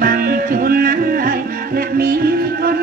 bằng chun ai nè mi con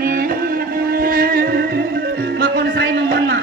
nè mà con say mà con mà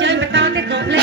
chơi phải tao tiếp tục lên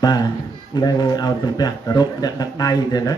bà ngang ao tầm bẹt rụp đặt đay rồi đó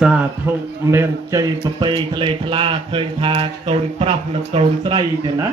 xa thụ miền chơi bờ bê thề thla khơi thà cồn prop nâng cồn sấy rồi đó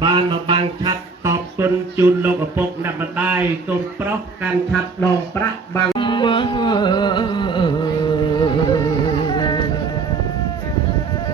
ban mà ban chặt tọp tuân chun lộc ở bốc nằm mặt đai cồn prop can chặt đòn prap bằng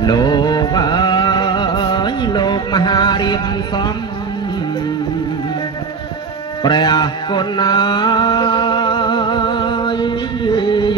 lô vãi lô ma riêng xóm bè con ơi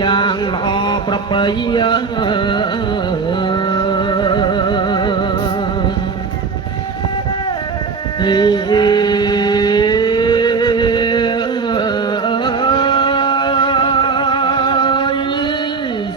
yang lo prap ấy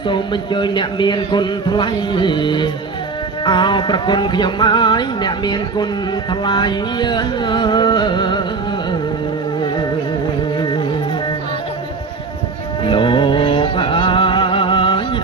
số mình chơi nè miền con thay aoประคนขยำไม้แนเมียนคนทลายโลก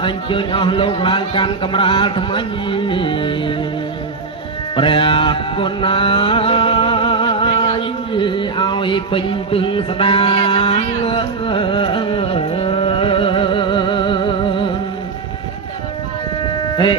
อันเชิญเอาโลกลางกันกำราทำไมแปรคนนายเอาให้เป็นตึงสดางเฮ้ย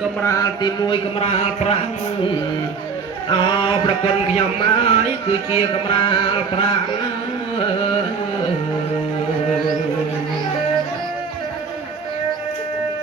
กำราตีมวยกำราปรังเอาประคนขยำไม้คือเชียกำราปรัง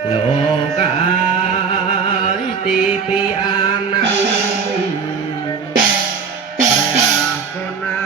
โลกายตีปีอานังคนนา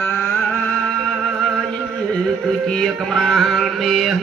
ยคือเชียกำราเมียง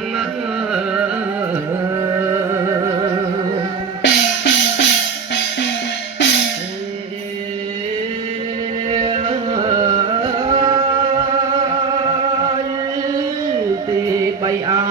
ใบเอา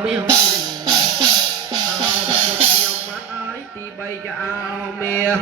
เมียงเอาประกบยมไม้ตีใบจะเอาเมียง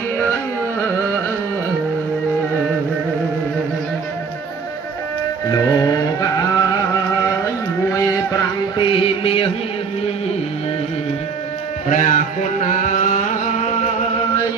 โลกอายมวยปรังปีเมียงแปรคนอาย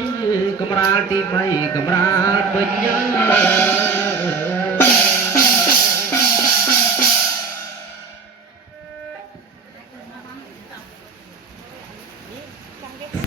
กำราตีใบกำราเป็นยัง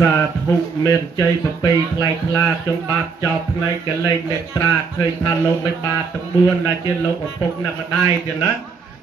สาธุเมียนใจปะปีคลายคลาจงบาดจอบในกะเลยเนตราเคยทานลงไปบาดตะบวนนาเจนลงอปุกนำมาได้เดี๋ยวนะ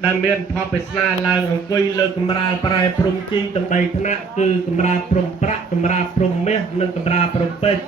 ได้เมียนพอไปสนาลางของกุยเลยกำราปลายพรมจีตั้งใบคณะคือกำราพรมพระกำราพรมเมฆนั่งกำราพรมเป็ด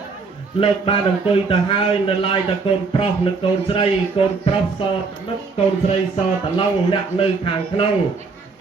លើកបានអង្គុយទៅហើយនៅឡាយតែកូនប្រុសនិងកូនស្រីកូនប្រុសសនឹកកូនស្រីសតឡងអ្នកនៅខាងក្នុង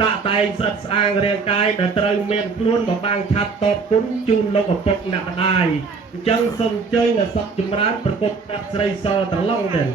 តាក់តែងស្អិតស្អាងរាងកាយដែលត្រូវមានខ្លួនបបាំងឆាត់តបគុណជូនលោកឪពុកអ្នកម្ដាយអញ្ចឹងសូមអញ្ជើញអ្នកសុខចម្រើនប្រកបអ្នកស្រីសតឡងដែរ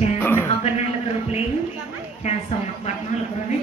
ចាអរគុណណាស់លោកគ្រូភ្លេងចាសូមបាត់មកលោកគ្រូនេះ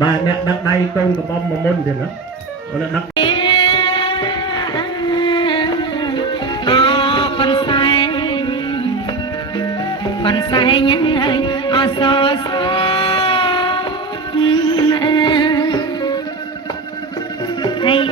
បាទអ្នកដឹកដៃកូនកំបំមុនទៀតណាអូនដឹកcòn say nhớ ở so so hay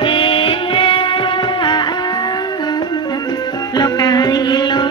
lo cài lo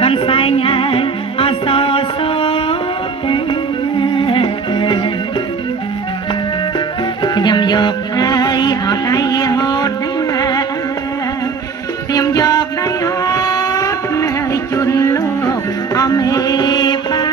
còn say nhớ ở so so nhầm dọc ai ở đây hốt nhầm dọc đây hốt chun lúc om he ba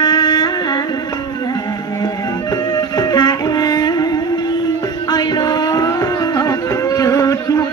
hai ơi lo chụt mục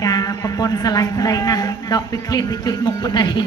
cha pon salai đây nè đọc bị clip thì chụt mục bên này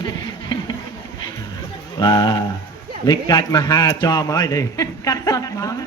và lịch cách mà ha cho mới đi cắt sọt món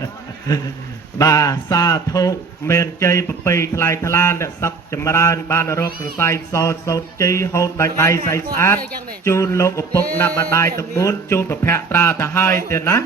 bà sa thụ miền Tây bậc pì thay thà lan đã sắp chấm ran ban rốt cùng say so sốt chi hốt đại đại say sát chun lục ở bụng nằm bàn đài tập 4 chun bậc hẹ tra thà 2 tiền á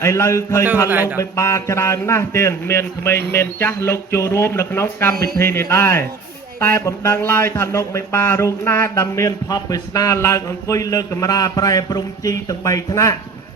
ai lời khơi thằng lục bậc 3 tràn na tiền miền khmer miền chắc lục chu rôm được nó cam bị thi nàyได้แต่ผมดังไล่ทันลงไม่บารูหน้าดำเนินพอปริศนาลางองคุยเลิกกำราปลายปรุงจีตั้งใบธนะ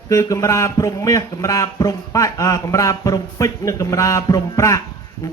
คือกำราปรุงเมียกำราปรุงป้ายกำราปรุงปิดนึกกำราปรุงปรา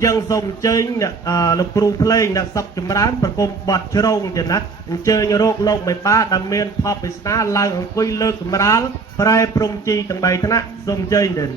ยังทรงเจยเนี่ยลูกครูเพลงเนี่ยสับกำราประกบบอดชรงเจนะเจยโรคโลกไม่บ้าดำเนินพอปริศนาลางองคุยเลิกกำราปลายปรุงจีตั้งใบธนะทรงเจยเด่น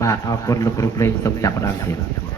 บาดเอาคนลูกครูเพลงทรงจับดังเสียง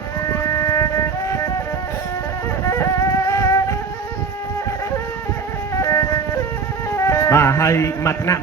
bà hay mặt nạ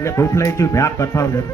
nè cũng play chui bé còn phong được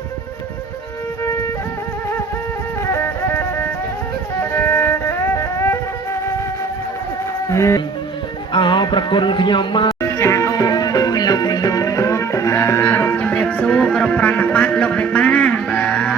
ประกุลขยมมาចាអូយលោកនេះលោកជំរាបសួរគ្រប់ប្រណិប័តលោកនេះបាទ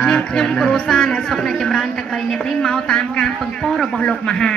នេះខ្ញុំគ្រូសាអ្នកសុខអ្នកចម្រើនទាំង3នាក់នេះមកតាមការពឹងពោះរបស់លោកមហា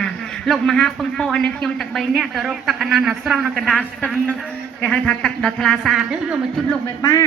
ពឹងពោះឲ្យនឹងខ្ញុំទាំង3នាក់ទៅរកទឹកអនន្តអាស្រស់នៅកណ្ដាលស្ទឹងនឹងគេហៅថាទឹកដ៏ថ្លាស្អាតនេះយកមកជូនលោកមេបា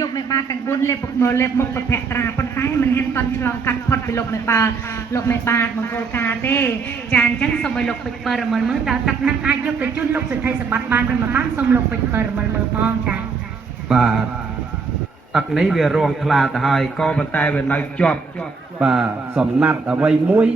យកមេបាទាំង4លេបមុខប្រភៈត្រាប៉ុន្តែមិនហ៊ានតន់ឆ្លងកាត់ផុតពីលោកមេបាមង្គលការទេចាអញ្ចឹងសូមឲ្យលោកពេជ្រពើរមើលមើលតើទឹកហ្នឹងអាចយកទៅជូនលោកសិទ្ធិសម្បត្តិបានឬមិនបានសូមលោកពេជ្រពើរមើលផងចាបាទទឹកនេះវារងថ្លាទៅហើយក៏ប៉ុន្តែវានៅជាប់បាទសំណាត់អ្វីមួយ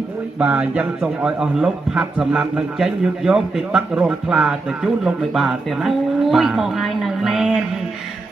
បាទអញ្ចឹងសូមឲ្យអស់លោកផាត់សំណាត់នឹងចេញយកទីទឹករងថ្លាទៅជូនលោកមេបាទៀតណាបាទបងហើយនៅមែន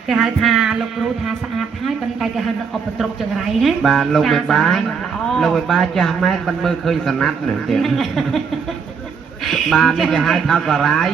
គេហៅថាលោកគ្រូថាស្អាតហើយប៉ុន្តែគេហៅនឹងឧបទ្រពចង្រៃណាបាទលោកមេបាចាស់ម៉ែមិនមើលឃើញសំណាត់នឹងទៀតបាទនេះគេហៅថាសារាយ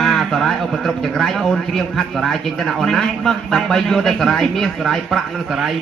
បាទសារាយឧបទ្រពចង្រៃអូនច្រៀងផាត់សារាយចេញទៅណាអូនណាដើម្បីយកតែសារាយមាសសារាយប្រាក់និងសារាយ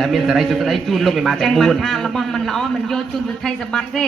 ដែលមានសារាយសុទ្ធដីជូនលោកមេបាទាំង4ថារបស់មិនល្អមិនយកជូនវិថីសម្បត្តិទេ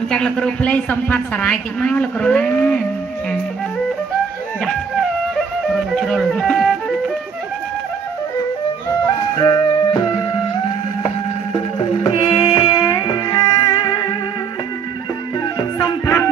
អញ្ចឹងលោកគ្រូភ្លេងសំផាត់សារាយតិចមកលោកគ្រូណាចាជ្រុលសំផាត់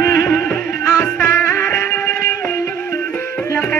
អសារាលោក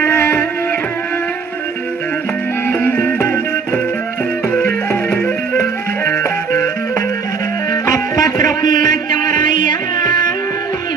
អបត្រកណាចង្រៃ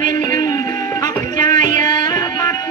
វិញអបចាយបាត់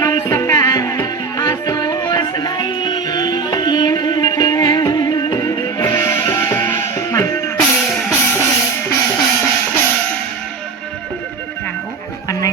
នំសកាអសួស្ដី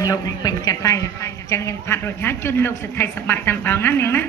លោកពេញចិត្តហើយអញ្ចឹងយើងផាត់រួចហើយជូនលោកសិទ្ធិសម្បត្តិតាមដងណានាងណា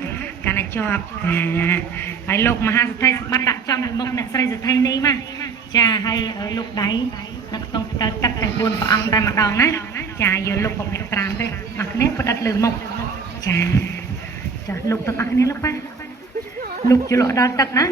កាលណាជាប់ហើយលោកមហាសិទ្ធិសម្បត្តិដាក់ចំពីមុខអ្នកស្រីសិទ្ធិនេះមកចាហើយលោកដៃនៅក្នុងផ្ទៃទឹកទាំង4ព្រះអង្គតែម្ដងណា ចាយកលោកបំពេញត្រាំទេអរគ្នាផ្ដិតលើមុខចាចាលោកទាំងអស់គ្នាលោកប៉ាលោកជលក់ដល់ទឹកណា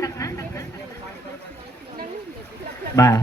បាទ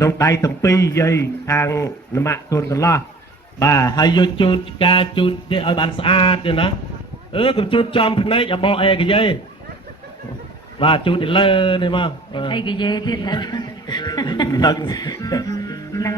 លោកដៃទាំងពីរយាយខាងនមកូនកន្លោះបាទហើយយកជូតការជូតឲ្យបានស្អាតទេណាកុំជូតចំភ្នែកឲ្យបោះអែកយាយបាទជូតទៅលើនេះមក អីគេនិយាយទៀតណា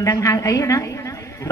នឹងហៅអីណា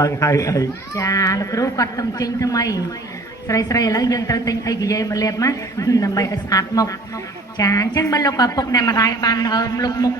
ដឹងហើយអី ចាលោកគ្រូគាត់ទំជិញថ្មីស្រីឥឡូវយើងត្រូវទិញអីគេនិយាយមកលេបមកដើម្បីឲ្យស្អាតមុខចាអញ្ចឹងបើលោកឪពុកអ្នកម្ដាយបានលោកមុខ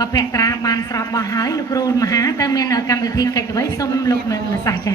បពត្រាបានស្រោបបោះហើយលោកគ្រូមហាតើមានកម្មវិធីកិច្ចអ្វីសូមលោកមានប្រសាសន៍ចា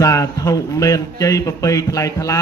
សាធុមានជ័យប្រពៃថ្លៃថ្លា